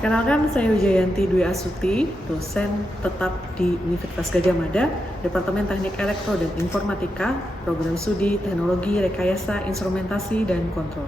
Perkenalkan, saya Wijayanti Dwi Astuti, dosen tetap di Universitas Gadjah Mada, Departemen Teknik Elektro dan Informatika, Program Studi Teknologi Rekayasa Instrumentasi dan Kontrol.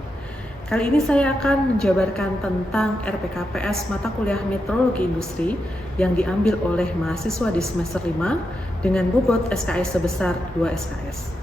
Kali ini saya akan menjabarkan tentang RPKPS mata kuliah Metrologi Industri yang diambil oleh mahasiswa di semester 5 dengan bobot SKS sebesar 2 SKS.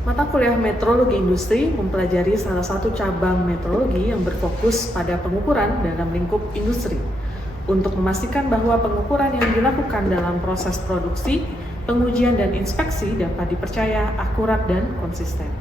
Mata kuliah Metrologi Industri mempelajari salah satu cabang metrologi yang berfokus pada pengukuran dalam lingkup industri untuk memastikan bahwa pengukuran yang dilakukan dalam proses produksi, pengujian, dan inspeksi dapat dipercaya, akurat, dan konsisten.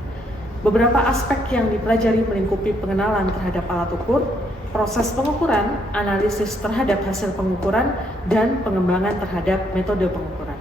Beberapa aspek yang dipelajari melingkupi pengenalan terhadap alat ukur, proses pengukuran, analisis terhadap hasil pengukuran, dan pengembangan terhadap metode pengukuran.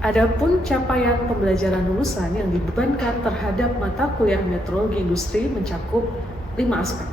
Adapun capaian pembelajaran lulusan yang dibebankan terhadap mata kuliah Metrologi Industri mencakup 5 aspek.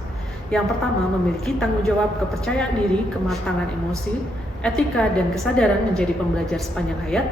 Yang pertama, memiliki tanggung jawab kepercayaan diri, kematangan emosi, etika, dan kesadaran menjadi pembelajar sepanjang hayat,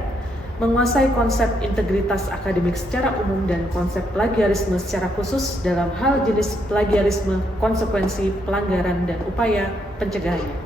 menguasai konsep integritas akademik secara umum dan konsep plagiarisme secara khusus dalam hal jenis plagiarisme, konsekuensi, pelanggaran, dan upaya pencegahannya.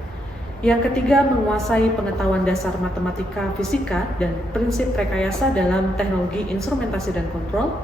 Yang ketiga, menguasai pengetahuan dasar matematika, fisika, dan prinsip rekayasa dalam teknologi instrumentasi dan kontrol.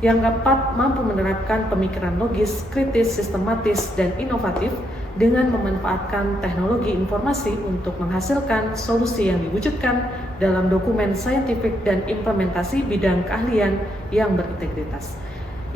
Yang keempat, mampu menerapkan pemikiran logis, kritis, sistematis, dan inovatif dengan memanfaatkan teknologi informasi untuk menghasilkan solusi yang diwujudkan dalam dokumen saintifik dan implementasi bidang keahlian yang berintegritas.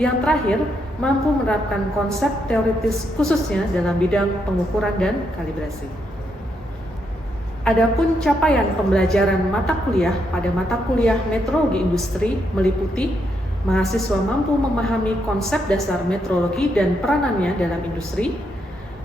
Yang terakhir, mampu menerapkan konsep teoritis khususnya dalam bidang pengukuran dan kalibrasi. Adapun capaian pembelajaran mata kuliah pada mata kuliah Metrologi Industri meliputi mahasiswa mampu memahami konsep dasar metrologi dan peranannya dalam industri,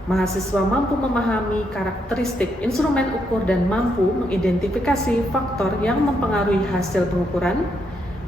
mahasiswa mampu memahami karakteristik instrumen ukur dan mampu mengidentifikasi faktor yang mempengaruhi hasil pengukuran,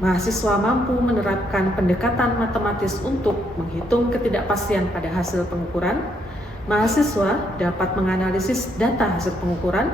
mahasiswa mampu menerapkan pendekatan matematis untuk menghitung ketidakpastian pada hasil pengukuran, mahasiswa dapat menganalisis data hasil pengukuran,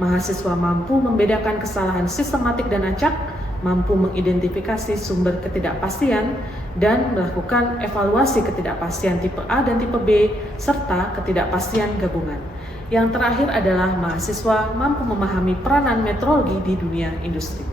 mahasiswa mampu membedakan kesalahan sistematik dan acak, mampu mengidentifikasi sumber ketidakpastian, dan melakukan evaluasi ketidakpastian tipe A dan tipe B, serta ketidakpastian gabungan. Yang terakhir adalah mahasiswa mampu memahami peranan metrologi di dunia industri.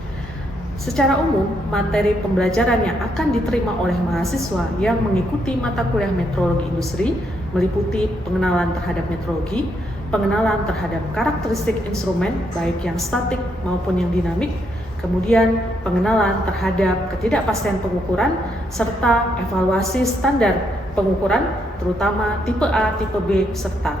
Secara umum, materi pembelajaran yang akan diterima oleh mahasiswa yang mengikuti mata kuliah Metrologi Industri meliputi pengenalan terhadap metrologi, pengenalan terhadap karakteristik instrumen baik yang statik maupun yang dinamik, kemudian pengenalan terhadap ketidakpastian pengukuran, serta evaluasi standar pengukuran terutama tipe A, tipe B, serta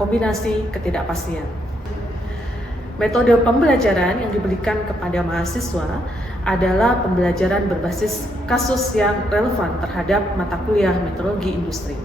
kombinasi ketidakpastian. Metode pembelajaran yang diberikan kepada mahasiswa adalah pembelajaran berbasis kasus yang relevan terhadap mata kuliah Metrologi Industri.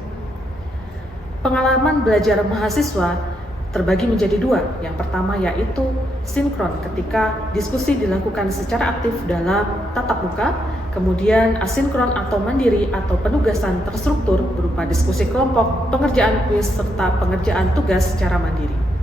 Pengalaman belajar mahasiswa terbagi menjadi dua. Yang pertama yaitu sinkron ketika diskusi dilakukan secara aktif dalam tatap muka, kemudian asinkron atau mandiri atau penugasan terstruktur berupa diskusi kelompok, pengerjaan kuis, serta pengerjaan tugas secara mandiri.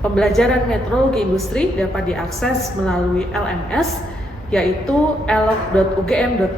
Pembelajaran Metrologi Industri dapat diakses melalui LMS yaitu elok.ugm.ac.id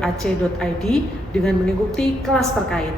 dengan mengikuti kelas terkait.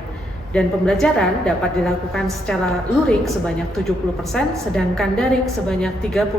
Dan pembelajaran dapat dilakukan secara luring sebanyak 70%, sedangkan daring sebanyak 30%.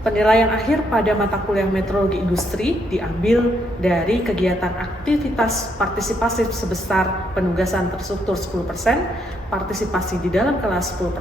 Penilaian akhir pada mata kuliah Metrologi Industri diambil dari kegiatan aktivitas partisipasif sebesar penugasan terstruktur 10%, partisipasi di dalam kelas 10%,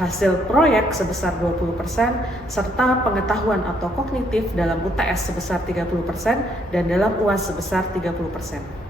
hasil proyek sebesar 20%, serta pengetahuan atau kognitif dalam UTS sebesar 30% dan dalam UAS sebesar 30%.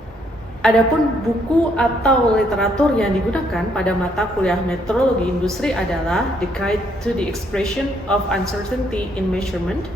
Adapun buku atau literatur yang digunakan pada mata kuliah Metrologi Industri adalah The Guide to the Expression of Uncertainty in Measurement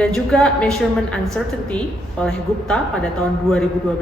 dan juga Measurement Uncertainty oleh Gupta pada tahun 2012,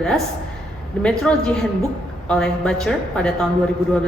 The Metrology Handbook oleh Butcher pada tahun 2012,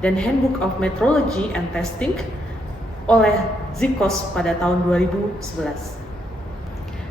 dan Handbook of Metrology and Testing oleh Zikos pada tahun 2011.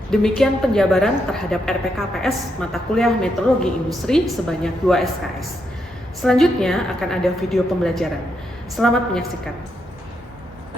Demikian penjabaran terhadap RPKPS mata kuliah Metrologi Industri sebanyak 2 SKS. Selanjutnya akan ada video pembelajaran. Selamat menyaksikan.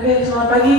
Oke, selamat pagi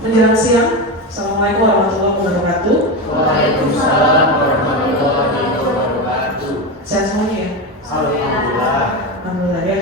menjelang siang. Assalamualaikum warahmatullahi wabarakatuh. Waalaikumsalam warahmatullahi wabarakatuh. Sehat semuanya ya? Alhamdulillah. Alhamdulillah ya.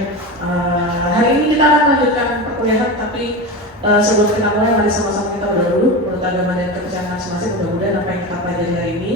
Hari ini kita akan lanjutkan perkuliahan, tapi sebelum kita mulai, mari sama-sama kita berdoa dulu menurut agama dan kepercayaan masing-masing. Mudah-mudahan apa yang kita pelajari hari ini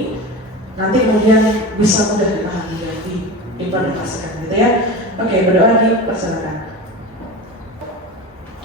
nanti kemudian bisa mudah dipahami dan diimplementasikan gitu ya. Oke, berdoa dipersilakan.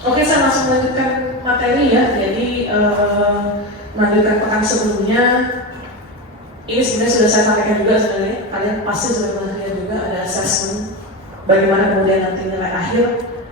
Oke, saya langsung lanjutkan materi ya. Jadi melanjutkan pekan sebelumnya, ini sebenarnya sudah saya sampaikan juga sebenarnya. Kalian pasti sudah melihat juga ada assessment bagaimana kemudian nanti nilai akhir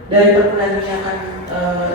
dari perkuliahan ini akan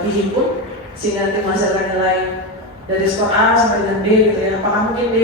dihimpun sehingga nanti menghasilkan nilai dari skor A sampai dengan D gitu ya. Apakah mungkin D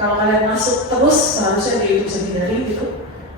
kalau kalian masuk terus seharusnya D itu bisa dihindari gitu.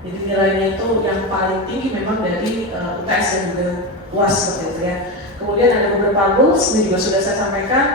Jadi nilainya itu yang paling tinggi memang dari UTS dan juga UAS seperti itu ya. Kemudian ada beberapa rules, ini juga sudah saya sampaikan.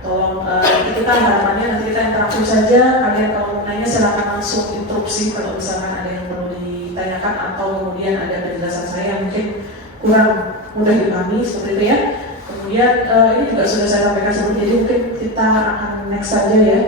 Tolong kita harapannya nanti kita interaktif saja. Kalian kalau mau nanya silakan langsung interupsi kalau misalkan ada yang perlu ditanyakan atau kemudian ada penjelasan saya yang mungkin kurang mudah dipahami seperti itu ya. Kemudian ini juga sudah saya sampaikan sebelumnya, jadi mungkin kita akan next saja ya.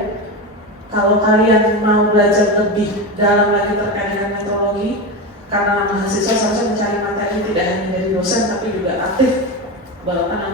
Kalau kalian mau belajar lebih dalam lagi terkait dengan metrologi, karena mahasiswa seharusnya mencari materi tidak hanya dari dosen tapi juga aktif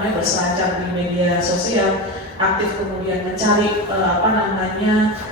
berselancar di media sosial, aktif kemudian mencari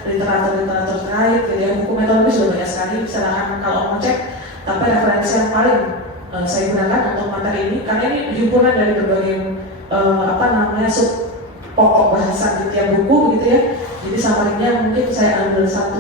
literatur terkait gitu ya. Buku metodologi sudah banyak sekali, silakan kalau mau cek. Tapi referensi yang paling saya gunakan untuk materi ini karena ini himpunan dari berbagai sub pokok bahasa di tiap buku gitu ya. Jadi summary-nya mungkin saya ambil satu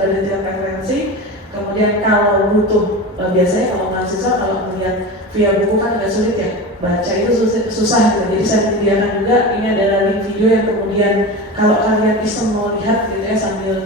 dari tiap referensi. Kemudian kalau butuh biasanya kalau mahasiswa kalau melihat via buku kan agak sulit ya, baca itu susah gitu. Jadi saya menyediakan juga ini adalah link video yang kemudian kalau kalian bisa mau lihat gitu ya sambil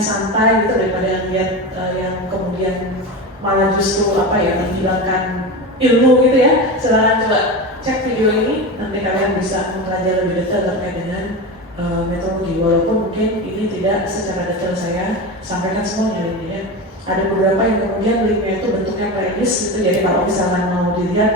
santai gitu daripada yang lihat yang kemudian malah justru menghilangkan ilmu gitu ya. Silakan coba cek video ini, nanti kalian bisa mempelajari lebih detail terkait dengan metodologi. Walaupun mungkin ini tidak secara detail saya sampaikan semuanya ini ya. Ada beberapa yang kemudian linknya itu bentuknya playlist gitu. Jadi kalau misalkan mau dilihat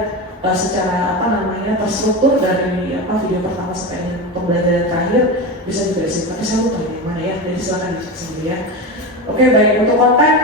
secara terstruktur dari video pertama sampai dengan pembelajaran terakhir bisa juga sih. Tapi saya lupa di mana ya. Jadi silakan dicek sendiri ya. Oke, baik, untuk konten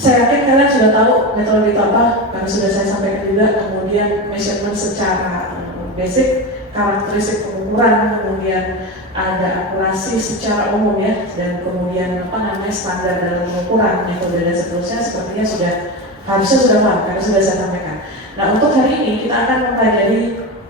saya yakin kalian sudah tahu metodologi itu apa karena sudah saya sampaikan juga. Kemudian measurement secara basic, karakteristik pengukuran, kemudian ada akurasi secara umum ya, dan kemudian standar dalam pengukuran, metode dan seterusnya sepertinya harusnya sudah paham karena sudah saya sampaikan. Nah, untuk hari ini kita akan mempelajari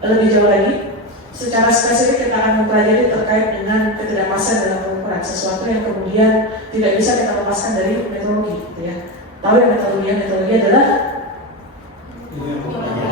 lebih jauh lagi. Secara spesifik kita akan mempelajari terkait dengan ketidakpastian dalam pengukuran, sesuatu yang kemudian tidak bisa kita lepaskan dari metodologi gitu ya. Tahu ya metodologi adalah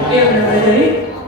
yang mempelajari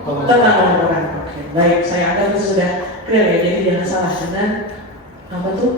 tentang pengukuran. Oke, baik, saya anggap itu sudah clear ya, jadi jangan salah dengan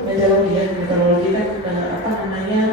metodologi ya. Metodologi kan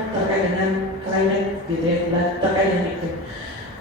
terkait dengan climate gitu ya, terkait dengan iklim.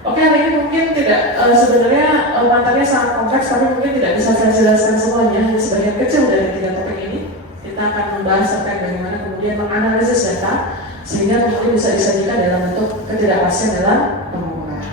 Oke, hari ini mungkin tidak sebenarnya materinya sangat kompleks, tapi mungkin tidak bisa saya jelaskan semuanya. Sebagian kecil dari 3 topik ini kita akan membahas terkait bagaimana kemudian menganalisis data sehingga kemudian bisa disajikan dalam bentuk ketidakpastian dalam pengukuran.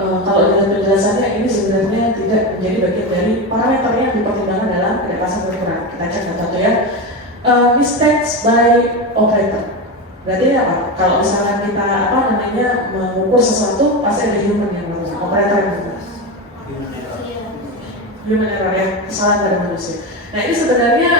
Kalau dalam penjelasannya ini sebenarnya tidak menjadi bagian dari parameter yang dipertimbangkan dalam ketidakpastian pengukuran. Kita cek satu ya. Mistakes by operator. Berarti apa? Kalau misalkan kita mengukur sesuatu pasti ada human yang melakukan, operator yang melakukan. Human error ya, kesalahan dari manusia. Nah, ini sebenarnya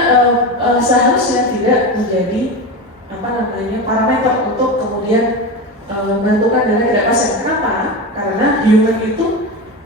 seharusnya tidak menjadi parameter untuk kemudian menentukan nilai ketidakpastian. Kenapa? Karena human itu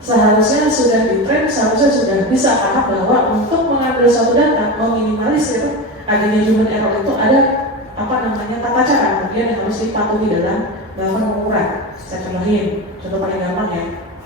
seharusnya sudah ditrain, seharusnya sudah bisa paham bahwa untuk mengambil suatu data, meminimalisir adanya human error itu ada tata cara kemudian yang harus dipatuhi dalam melakukan pengukuran. Saya contohin, contoh paling gampang ya.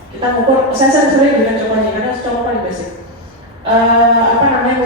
Kita mengukur, saya sebenarnya dengan contohnya karena contoh paling basic.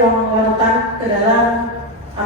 Ruang larutan ke dalam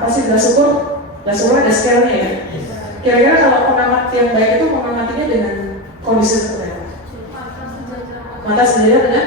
gelas ukur ada scale-nya ya. Kira-kira kalau pengamat yang baik itu mengamatinya dengan kondisi seperti apa? Mata sendiri dengan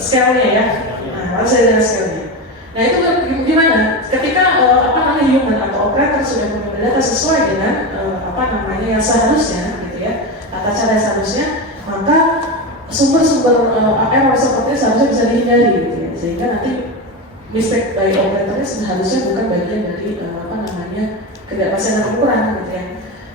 scale-nya ya. Nah, harus ada dengan scale-nya. Nah, itu gimana? Ketika human atau operator sudah mengambil data sesuai dengan yang seharusnya gitu ya, tata cara yang seharusnya, maka sumber-sumber error seperti seharusnya bisa dihindari gitu ya. Sehingga nanti mistake dari operatornya seharusnya bukan bagian dari ketidakpastian pengukuran gitu ya.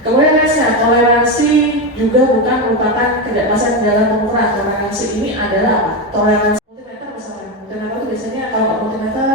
Kemudian nextnya, toleransi juga bukan merupakan ketidakpastian dalam pengukuran. Toleransi ini adalah apa? Toleransi multimeter misalnya. Multimeter itu biasanya kalau multimeter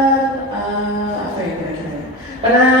apa ya kira-kira ya?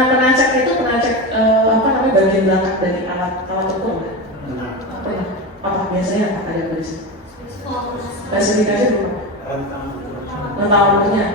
Penacak itu penacak bagian belakang dari alat ukur. Pernah? Apa biasanya apa ada di sini? Spesifikasi berapa? Rentang ukurnya.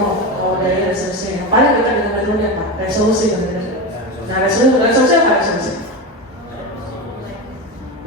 Oh, dari resolusi. Yang paling dekat dengan metronya apa? Resolusi. Nah, resolusi apa resolusi?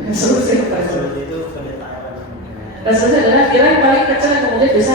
Resolusi apa resolusi? Resolusi adalah kira yang paling kecil yang kemudian bisa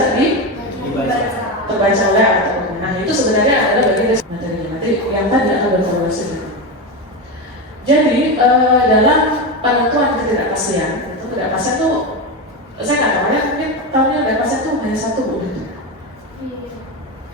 terbaca oleh alat ukur. Nah, itu sebenarnya adalah bagian dari materinya. Nanti yang tadi akan berkorelasi. Jadi dalam penentuan ketidakpastian, itu ketidakpastian itu saya nggak tahu ya, mungkin tahunya ketidakpastian itu hanya satu Bu.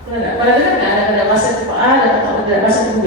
Padahal kan nggak ada ketidakpastian tipe A dan ketidakpastian tipe B.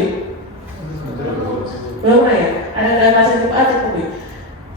Belum pernah ya? Ada ketidakpastian tipe A, tipe B.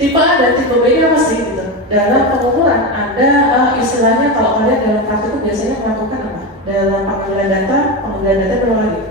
Tipe A dan tipe B ini apa sih gitu? Dalam pengukuran ada istilahnya kalau kalian dalam praktikum biasanya melakukan apa? Dalam pengambilan data berapa lagi?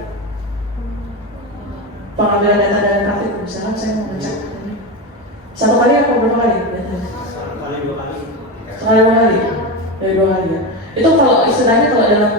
Pengambilan data dalam praktikum, misalnya saya mau ngecek satu kali apa berapa kali? Sekali dua kali. Dari 2 kali ya. Itu kalau istilahnya kalau dalam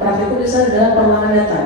praktikum misalnya dalam perulangan data.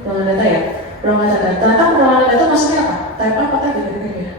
Perulangan data ya. Perulangan data. Ternyata perulangan data maksudnya apa? Type apa tadi kira-kira?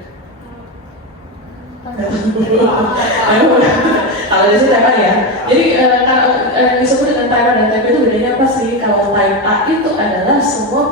Kalau di sini type A ya. Jadi kalau disebut dengan type A dan type B itu bedanya apa sih? Kalau type A itu adalah semua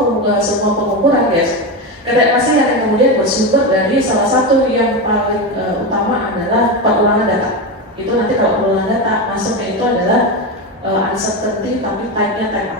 pengukuran guys. Ketidakpastian yang kemudian bersumber dari salah satu yang paling utama adalah perulangan data. Itu nanti kalau perulangan data masuknya itu adalah uncertainty tapi type-nya type A.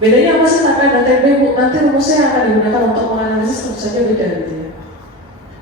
Bedanya apa sih type A dan type B Bu? Nanti rumusnya yang akan digunakan untuk menganalisis tentu saja beda gitu ya.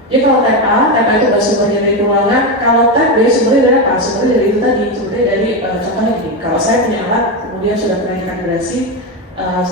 Jadi kalau type A itu bersumbernya dari perulangan. Kalau type B sumbernya dari apa? Sumbernya dari itu tadi, sumbernya dari contohnya gini. Kalau saya punya alat kemudian sudah pernah dikalibrasi,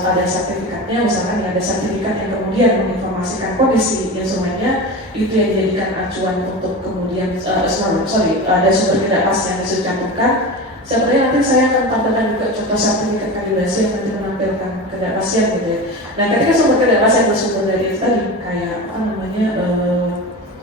ada sertifikatnya, misalkan ada sertifikat yang kemudian menginformasikan kondisi instrumennya, itu yang dijadikan acuan untuk kemudian ada sumber ketidakpastian yang sudah dicantumkan. Sebenarnya nanti saya akan tampilkan juga contoh sertifikat kalibrasi yang nanti menampilkan ketidakpastian gitu ya. Nah, ketika sumber ketidakpastian bersumber dari itu tadi, kayak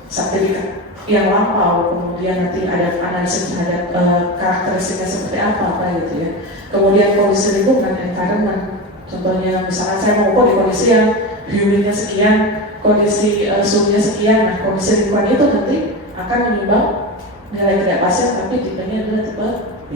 sertifikat yang lampau, kemudian nanti ada analisis terhadap karakteristiknya seperti apa gitu ya. Kemudian kondisi lingkungan, environment. Contohnya misalkan saya mau ukur di kondisi yang humidnya sekian, kondisi suhunya sekian, nah kondisi lingkungan itu nanti akan menyumbang nilai ketidakpastian, tapi tipenya adalah tipe B.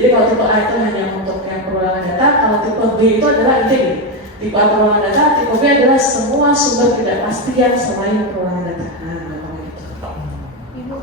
Jadi kalau tipe A itu hanya untuk yang perulangan data, kalau tipe B itu adalah ITB. Tipe A perulangan data, tipe B adalah semua sumber ketidakpastian selain perulangan data. Nah, kalau gitu. Ibu,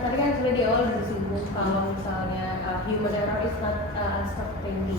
tadi kan sudah di awal disebut kalau misalnya human error is not uncertainty.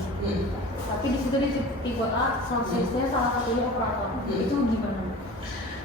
Tapi di situ di tipe A, sourcesnya salah satunya operator. Itu gimana?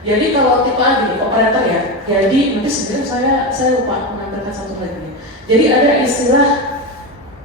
Jadi kalau tipe A gini, operator ya. Jadi nanti sebenarnya saya lupa menampilkan satu lagi. Jadi ada istilah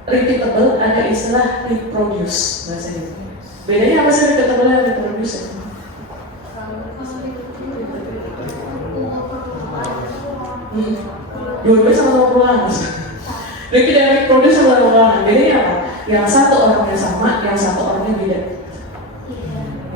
repeatable, ada istilah reproduce bahasanya. Bedanya apa sih repeatable dan reproduce? Dua-duanya sama-sama perulangan. Repeat dan reproduce sama-sama perulangan. Bedanya apa? Yang satu orangnya sama, yang satu orangnya beda.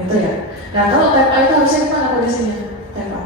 Gitu ya. Nah kalau type A itu harusnya gimana kondisinya? Type A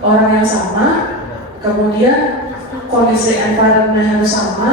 orang yang sama, kemudian kondisi environment harus sama,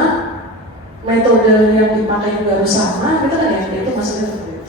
metode yang dipakai juga harus sama, gitu kan ya? Itu maksudnya seperti itu.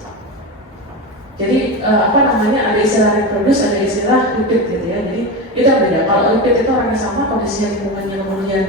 Jadi ada istilah reproduce, ada istilah repeat gitu ya. Jadi itu yang beda. Kalau repeat itu orangnya sama, kondisi lingkungannya kemudian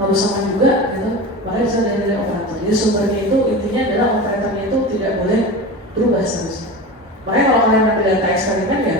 harus sama juga, gitu. Makanya bisa dari operator. Jadi sumbernya itu intinya adalah operatornya itu tidak boleh berubah seterusnya. Makanya kalau kalian ambil data eksperimen ya,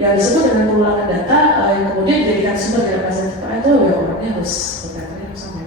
yang disebut dengan perulangan data yang kemudian dijadikan sumber ketidakpastian tipe A itu ya orangnya harus operatornya harus sama.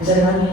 Bisa dibangi.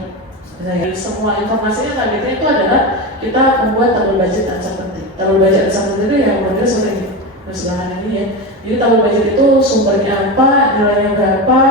Semua informasinya targetnya itu adalah kita membuat tabel budget uncertainty. Tabel budget uncertainty itu yang modelnya seperti ini. Bersebelahan ini ya. Jadi tabel budget itu sumbernya apa, nilainya berapa,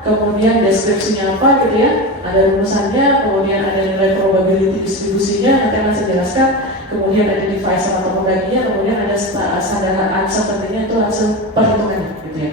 kemudian deskripsinya apa gitu ya. Ada rumusannya, kemudian ada nilai probability distribusinya, nanti akan saya jelaskan. Kemudian ada device atau pembaginya, kemudian ada standar uncertainty-nya itu hasil perhitungannya gitu ya.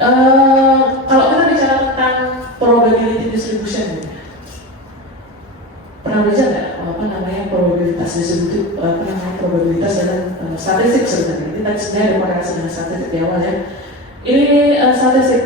Kalau kita bicara tentang probability distribution, pernah belajar nggak apa namanya probabilitas distributif, apa namanya probabilitas dalam statistik sebenarnya? Ini tadi sebenarnya ada korelasi dengan statistik di awal ya. Ini statistik,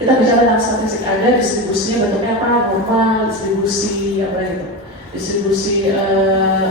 kita bicara tentang statistik, ada distribusinya bentuknya apa, normal, distribusi apa gitu, distribusi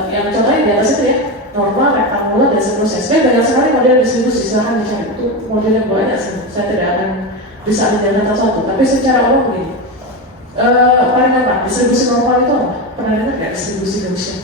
yang contohnya di atas itu ya, normal, rektangular, dan seterusnya. Sebenarnya banyak sekali model distribusi, silahkan dicari, itu model yang banyak sih. Saya tidak akan bisa menjelaskan satu, tapi secara umum begini. Paling apa? Distribusi normal itu apa? Pernah dengar nggak distribusi Gaussian?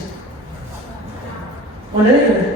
Modelnya gimana?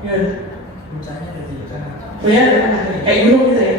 Gimana? Puncaknya dari kanan. Oh ya, kayak gunung gitu ya?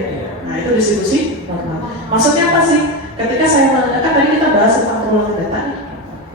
Nah itu distribusi normal. Maksudnya apa sih? Ketika saya kan tadi kita bahas tentang perulangan data nih,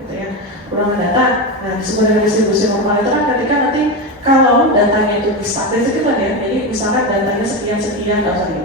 gitu ya, perulangan data. Nah disebut dengan distribusi normal itu kan ketika nanti kalau datanya itu di statistik itu kan ya, jadi misalkan datanya sekian,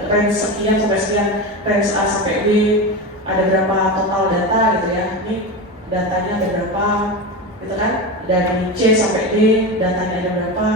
range sekian sampai sekian, range A sampai B, ada berapa total data gitu ya, ini datanya ada berapa, gitu kan, dari C sampai D, datanya ada berapa.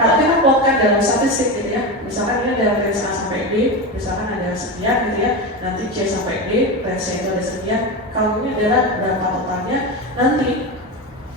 Kalau kita plotkan dalam statistik gitu ya, misalkan ini ada range A sampai B, misalkan ada sekian gitu ya, nanti C sampai D, range-nya itu ada sekian, kalau ini adalah berapa totalnya, nanti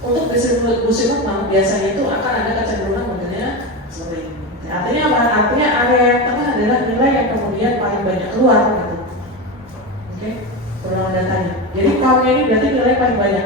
untuk distribusi normal biasanya itu akan ada kecenderungan modelnya seperti ini. Artinya apa? Artinya area yang tengah adalah nilai yang kemudian paling banyak keluar gitu. Oke, perulangan datanya. Jadi kalau ini berarti nilai paling banyak.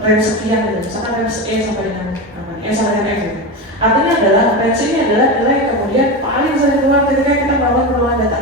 Range sekian gitu. Misalkan range E sampai dengan apa nih? E sampai dengan F gitu. Artinya adalah range ini adalah nilai yang kemudian paling sering keluar ketika kita melakukan perulangan data.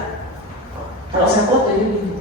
Kalau saya plot jadi begini.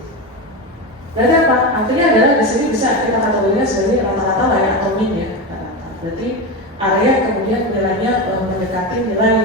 Berarti apa? Artinya adalah di sini bisa kita kategorikan sebagai rata-rata lah ya, atau mean ya, rata-rata. Berarti area kemudian nilainya mendekati nilai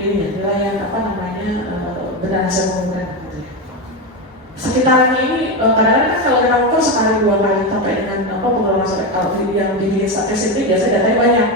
ini ya, nilai yang apa namanya benar hasil pengumuman gitu ya. Sekitarnya ini kadang-kadang kan kalau kita ukur sekali dua kali sampai dengan apa pengalaman sampai kalau yang dibikin statistik itu biasanya datanya banyak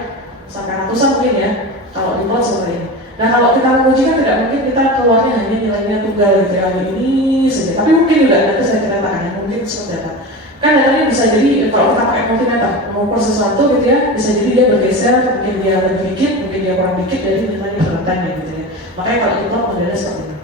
sampai ratusan mungkin ya kalau di plot seperti ini. Nah kalau kita menguji kan tidak mungkin kita keluarnya hanya nilainya tunggal gitu ya, ini saja. Tapi mungkin juga nanti saya ceritakan ya, mungkin semua data. Kan datanya bisa jadi kalau kita pakai multimeter mengukur sesuatu gitu ya, bisa jadi dia bergeser, mungkin dia lebih dikit, mungkin dia kurang dikit dari nilainya berantakan gitu ya. Makanya kalau kita modelnya seperti ini.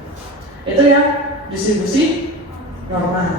Itu yang distribusi normal.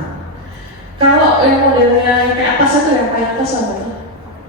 Kalau yang modelnya yang kayak atas itu yang paling atas apa tuh?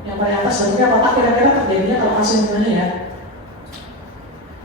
Yang paling atas bentuknya kotak kira-kira terjadinya kalau kasih gimana ya?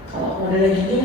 Kalau modelnya gini,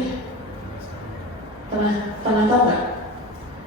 pernah tahu nggak?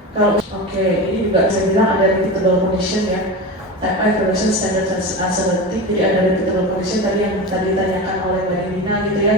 Kalau oke, ini juga bisa bilang ada repeatable condition ya, type I correlation standard uncertainty. Jadi ada repeatable condition tadi yang tadi ditanyakan oleh Mbak Dina gitu ya.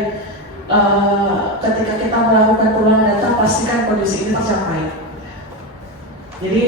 Ketika kita melakukan perulangan data, pastikan kondisi ini tercapai. Jadi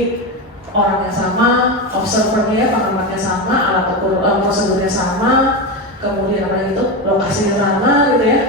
orangnya sama, observernya, pengamatnya sama, alat ukur prosedurnya sama, kemudian apa itu lokasinya sama gitu ya.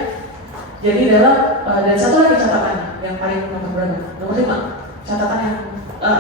Jadi dalam dan satu lagi catatannya yang paling nomor berapa? Nomor 5 catatan yang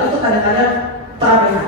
itu kadang-kadang terabaikan.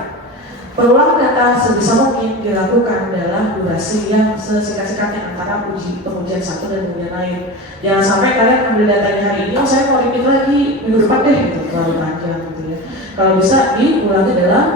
Perulangan data sebisa mungkin dilakukan adalah durasi yang sesingkat-singkatnya antara pengujian satu dan pengujian lain. Jangan sampai kalian ambil datanya hari ini, oh saya mau repeat lagi minggu depan deh, gitu terlalu panjang gitu ya. Kalau bisa diulangi dalam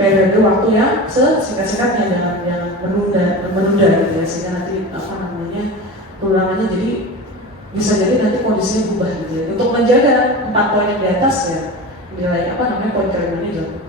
periode waktu yang sesingkat-singkatnya, jangan yang menunda gitu ya, sehingga nanti apa namanya perulangannya jadi bisa jadi nanti kondisinya berubah gitu ya. Untuk menjaga 4 poin yang di atas ya, nilai apa namanya poin kalian ini dilakukan.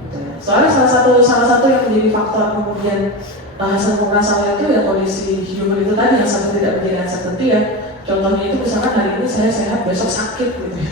Gitu ya. Soalnya salah satu yang menjadi faktor kemudian hasil pengasalan itu ya kondisi human itu tadi yang sampai tidak menjadi uncertainty ya. Contohnya itu misalkan hari ini saya sehat, besok sakit gitu ya.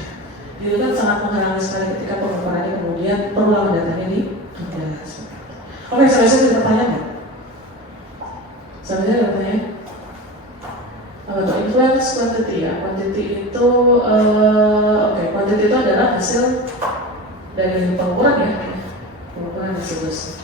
Itu kan sangat menghalangi sekali ketika pengukurannya kemudian perulangan datanya di Oke, sampai sini ada pertanyaan nggak? Sampai sini ada pertanyaan? Untuk influence quantity ya, quantity itu quantity itu adalah hasil dari pengukuran ya, pengukuran distribusi.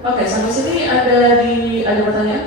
Oke, sampai sini ada pertanyaan?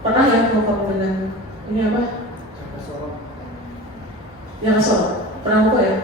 Pernah ya mengukur dengan ini apa? Yang Sorong. Pernah buka ya?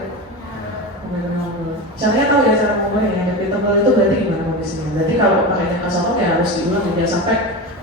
Caranya tahu ya cara mengukurnya ya. Repeatable itu berarti gimana kondisinya? Berarti kalau pakai jangka sorong ya harus diulang ya sampai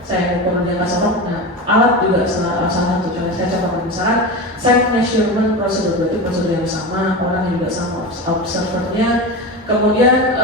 saya mengukur jangka sorong. Nah, alat juga salah satu. Contoh saya coba misalkan saya measurement prosedur, berarti prosedur yang sama, orang juga sama, observernya. Kemudian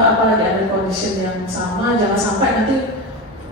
apalagi ada condition yang sama, jangan sampai nanti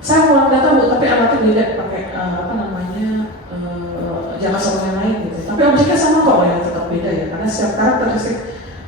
saya ulang data bu, tapi alatnya beda pakai apa namanya jangka sorong yang lain gitu. Tapi objeknya sama kok ya, tetap beda ya, karena setiap karakteristik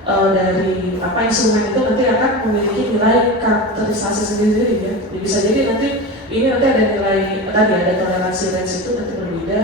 dari instrumen itu nanti akan memiliki nilai karakterisasi sendiri ya. Jadi bisa jadi nanti ada nilai tadi ada toleransi range itu nanti berbeda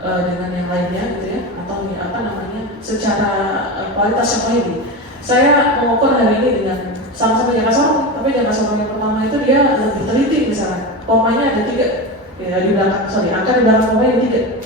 dengan yang lainnya gitu ya, atau secara kualitas yang lain. Saya mengukur hari ini dengan sama-sama jangka sorong, tapi jangka sorong yang pertama itu dia lebih teliti misalnya, komanya ada 3 ya di belakang, angka di belakang komanya ada 3.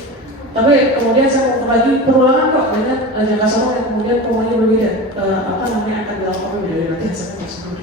Tapi kemudian saya mengukur lagi perulangan kok dengan jangka sorong yang kemudian komanya berbeda, akan dilakukan berbeda, nanti hasilnya masuk dulu.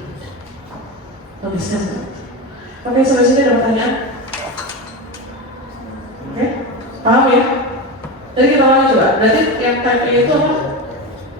Habisnya seperti itu. Oke, sampai sini ada pertanyaan? Oke, paham ya? Jadi kita ulangi coba, berarti yang type A itu apa?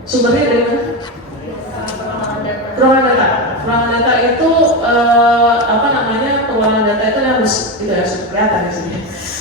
Sumbernya dari mana? Perulangan data. Perulangan data itu perulangan data itu harus tidak harus kelihatan di sini.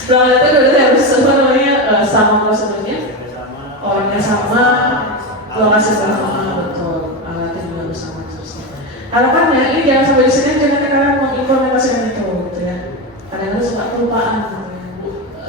Perulangan data itu berarti harus sama prosedurnya, orangnya sama, lokasi sama, betul, alatnya juga harus sama terusnya. Harapannya ini jangan sampai di sini aja nanti kalian mengimplementasikan itu gitu ya. Kadang-kadang suka kelupaan gitu ya.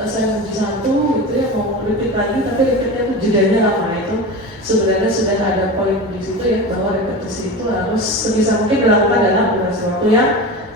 Saya menguji satu gitu ya, mau repeat lagi tapi repeatnya itu jedanya lama itu. Sebenarnya sudah ada poin di situ ya, bahwa repetisi itu harus sebisa mungkin dilakukan dalam durasi waktu yang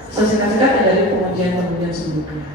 sesingkat-singkatnya dari pengujian sebelumnya.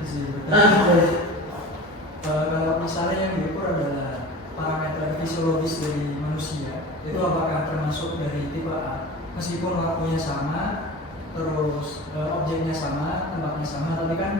Kalau misalnya yang diukur adalah parameter fisiologis dari manusia, itu apakah termasuk dari tipe A? Meskipun waktunya sama, terus objeknya sama, tempatnya sama, tapi kan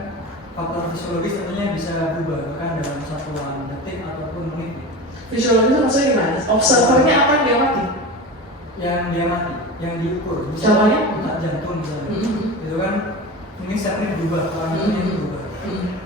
faktor fisiologis tentunya bisa berubah, bahkan dalam satuan detik ataupun menit. Fisiologis itu maksudnya gimana? Observernya apa yang dia mati? Yang dia mati, yang diukur. Misalnya detak jantung misalnya, itu kan mungkin setnya berubah, parameternya berubah.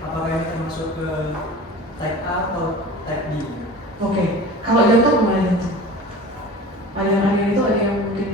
Apakah ini termasuk ke type A atau type B? Oke, kalau jantung gimana jantung? Ada yang aneh itu, ada yang mungkin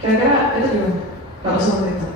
kira-kira itu gimana? Kalau seperti itu,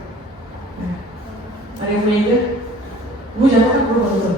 ada yang punya ide? Bu jantung kan berubah betul.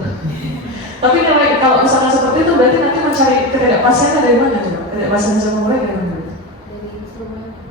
Tapi kalau misalnya seperti itu berarti nanti mencari ketidakpastiannya dari mana coba? Ketidakpastian sama mulai dari mana?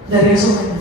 Dari instrumen.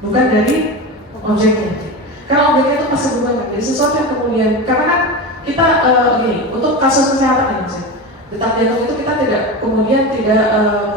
Bukan dari objeknya. Karena objeknya itu pasti berubah kan. Jadi sesuatu yang kemudian, karena kan kita untuk kasus kesehatan ini detak jantung itu kita kemudian tidak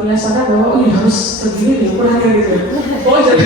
punya sadar bahwa harus segini nih ukurannya gitu. Oh jadi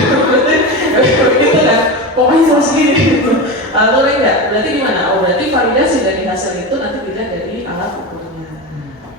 itu kan pokoknya harus segini gitu. Atau enggak? Berarti gimana? Oh berarti validasi dari hasil itu nanti tidak dari alat ukurnya,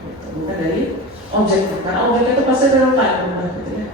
gitu. Bukan dari objeknya. Karena objeknya itu pasti real time berubah gitu ya.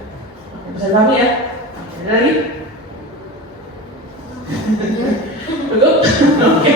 Oke, bisa dipahami ya? Oke, lagi? Cukup? Oke,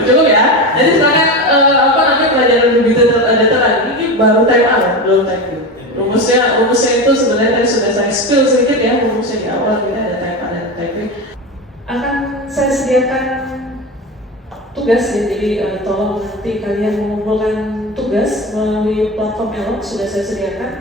cukup ya. Jadi silakan pelajaran lebih detail lagi. Ini baru type A loh, belum type B. Rumusnya itu sebenarnya tadi sudah saya spill sedikit ya. Rumusnya di awal kita ada type A dan type B. Akan saya sediakan tugas ya, jadi tolong nanti kalian mengumpulkan tugas melalui platform Elok sudah saya sediakan.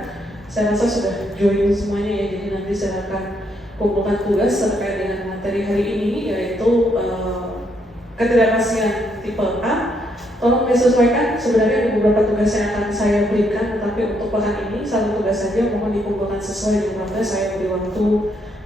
Saya rasa sudah join semuanya ya, jadi nanti saya akan kumpulkan tugas terkait dengan materi hari ini yaitu ketidakpastian tipe A. Tolong disesuaikan, sebenarnya ada beberapa tugas yang akan saya berikan, tetapi untuk pekan ini satu tugas saja, mohon dikumpulkan sesuai jumlahnya. Saya beri waktu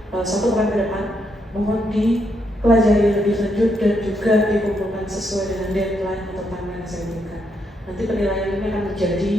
1 pekan ke depan, mohon dipelajari lebih lanjut dan juga dikumpulkan sesuai dengan deadline atau timeline yang saya berikan. Nanti penilaian ini akan menjadi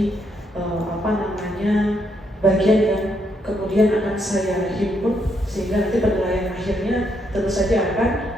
bagian yang kemudian akan saya himpun, sehingga nanti penilaian akhirnya tentu saja akan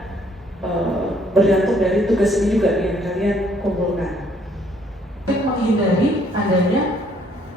bergantung dari tugas ini juga yang kalian kumpulkan. Menghindari adanya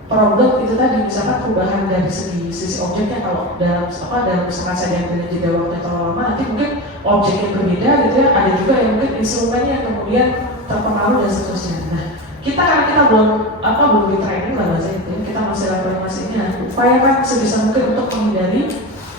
problem itu tadi, misalkan perubahan dari sisi objeknya. Kalau dalam misalkan saya dengan jeda waktu yang terlalu lama, nanti mungkin objeknya berbeda gitu ya. Ada juga yang mungkin instrumennya yang kemudian terpengaruh dan seterusnya. Nah, kita belum di training lah bahasa itu. Kita masih lakukan ini. Upayakan sebisa mungkin untuk menghindari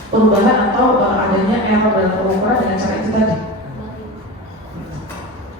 perubahan atau adanya error dalam pengukuran dengan cara itu tadi.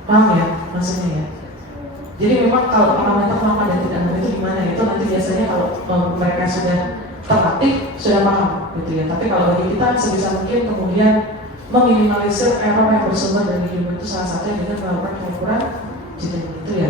Paham ya maksudnya ya? Jadi memang kalau parameter lama dan tidak lama itu gimana, itu nanti biasanya kalau mereka sudah terlatih, sudah paham gitu ya. Tapi kalau bagi kita sebisa mungkin kemudian meminimalisir error yang bersumber dari human itu salah satunya dengan melakukan pengukuran jeda itu ya,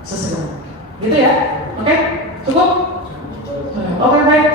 sesegera mungkin. Gitu ya? Oke? Cukup? Oke, baik.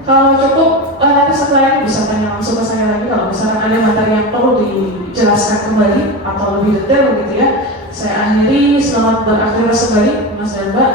Kalau cukup, nanti setelah ini bisa tanya langsung ke saya lagi kalau misalkan ada materi yang perlu dijelaskan kembali atau lebih detail gitu ya. saya akhiri. Selamat beraktivitas kembali Mas dan Mbak.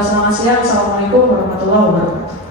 Selamat siang. Assalamualaikum warahmatullahi wabarakatuh.